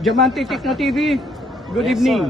Diamante Techno TV, good evening.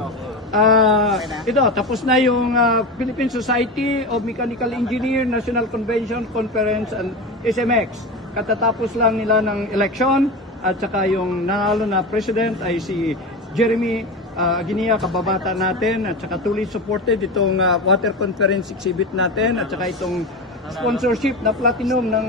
Ito, tapos na yung Philippine Society of Mechanical Engineer National Convention Conference and SMX. Katatapos lang nila ng election at saka yung nanalo na president ay si Jeremy Aguinilla, kababata natin, at saka tuloy supported itong water conference exhibit natin at saka itong sponsorship na platinum ng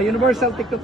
Universal Techno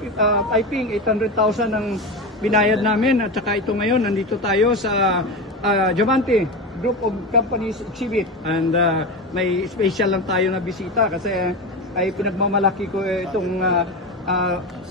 Piping, 800,000 ng binayad namin, at saka ito ngayon nandito tayo sa Diamante Group of Companies Exhibit, and may special lang tayo na bisita kasi ay pinagmamalaki ko itong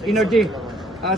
energy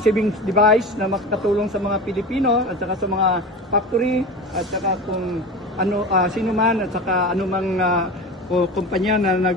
saving device na makakatulong sa mga Pilipino at saka sa mga factory at saka kung ano sino man at saka anumang kumpanya na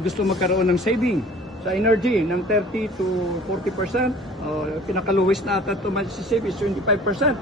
gusto magkaroon ng saving sa energy ng 30 to 40%. Pinaka-lowest na ata ito masisave is 25%.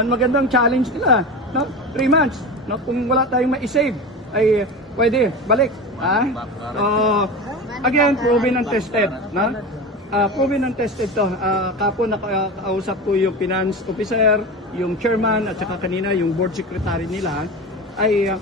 Ang magandang challenge nila, no? 3 months. No? Kung wala tayong ma-save, ay pwede, balik. Again, proven and tested. No? Proven and tested to. Kapon nakausap ko yung finance officer, yung chairman, at saka kanina yung board secretary nila, ay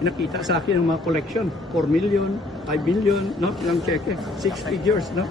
nakita sa akin ng mga collection, 4 million, 5 million, no? Ilang cheque, 6 figures, no?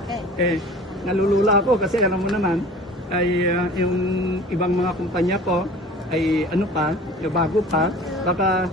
Nalulula ako kasi alam mo naman, ay yung ibang mga kumpanya ko, ay ano pa, bago pa, baka,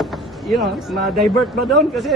ma-divert ba doon? Kasi,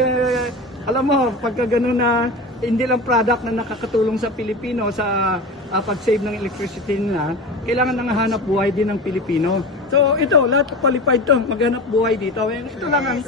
alam mo, pagka gano'n na, hindi lang product na nakakatulong sa Pilipino sa pag-save ng electricity nila, kailangan nang hanap buhay din ng Pilipino. So ito, lahat qualified to, maghanap buhay dito. Ito lang ang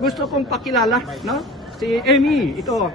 gusto kong pakilala, no? Si Amy, ito.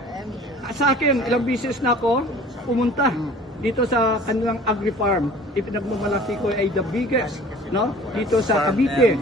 Sa akin, ilang beses na ako pumunta dito sa kanilang agri-farm. Ipinagmamalaki ko ay the biggest, no? Dito sa Cavite.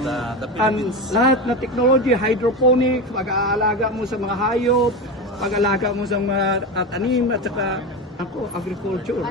And lahat na technology, hydroponics, pag-aalaga mo sa mga hayop, pag-alaga mo sa mga tanim, at saka ako, agriculture,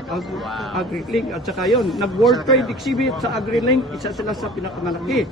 AgriLink, at saka yun, nag-World Trade Exhibit sa AgriLink, isa sila sa pinakamalaki,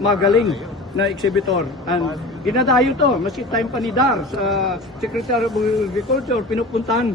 magaling na exhibitor. And dinadayo to, maski time pa ni Dar, sa Secretary of Agriculture, pinupuntahan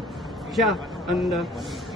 siya. And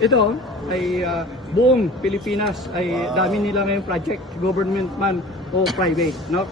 ito ay buong Pilipinas, ay dami nila ngayong project, government man o private. No?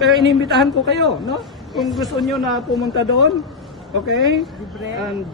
Pero inimbitahan ko kayo, no? Kung gusto nyo na pumunta doon, okay? And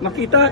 makita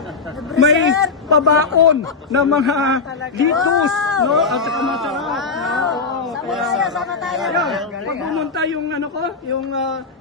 may pabaon ng mga litos, no? At saka masarap. Pag pumunta yung yung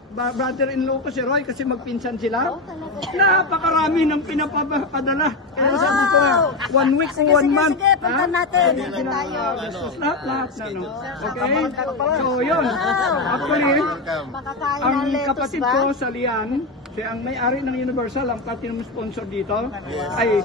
brother-in-law ko si Roy, kasi magpinsan sila, napakarami ng pinapapadala. Kaya sabi ko, 1 week o 1 month. Sige, punta natin. Lahat na, no? Okay? So, yun. Actually, ang kapatid ko sa Lian, siya ang may-ari ng Universal, ang platinum sponsor dito, ay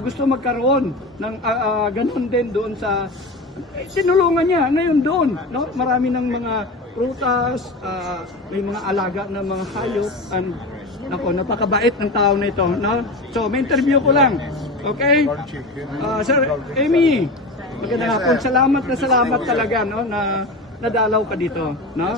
gusto magkaroon ng ganun din doon sa sinulungan niya ngayon doon, no? Marami ng mga prutas, may mga alaga na mga hayop, and napakabait ng tao na ito, no? So, may interview ko lang. Okay? Sir Amy, magandang hapon. Salamat talaga, no, na nadalaw ka dito, no?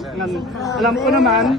Alam ko naman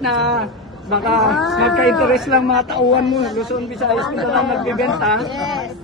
na baka magka-interest lang mga tauhan mo, Luzon, Visayas, Mindanao magbibenta,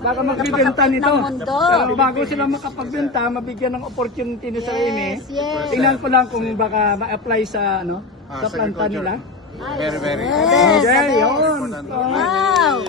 baka magbibenta nito. Pero bago sila makapagbenta, mabigyan ng opportunity ni Sir Amy, tingnan ko lang kung baka ma-apply sa sa planta nila. Very. Okay, yun.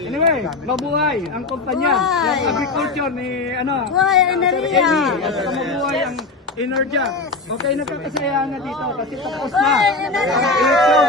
Anyway, mabuhay ang kumpanya ng agriculture ni Sir Amy, at saka mabuhay ang Energia. Okay, nagkakasaya na dito kasi tapos na election.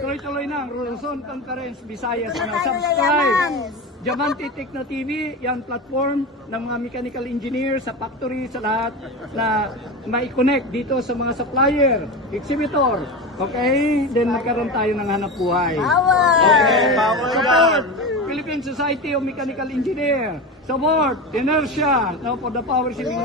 Tuloy-tuloy na ang Luzon Conference Visayas. Subscribe Diamante Techno TV, yan platform ng mga mechanical engineer sa factory, sa lahat na mai-connect dito sa mga supplier, exhibitor. Okay? Then magkaroon tayo ng hanap buhay. Okay? Support Philippine Society of Mechanical Engineer. Support Inertia, for the power saving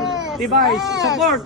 device. Support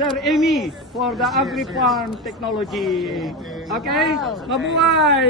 Sir Amy for the agri-farm technology. Okay? Mabuhay!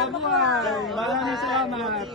Mabuhay! Maraming salamat.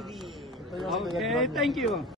Okay, thank you.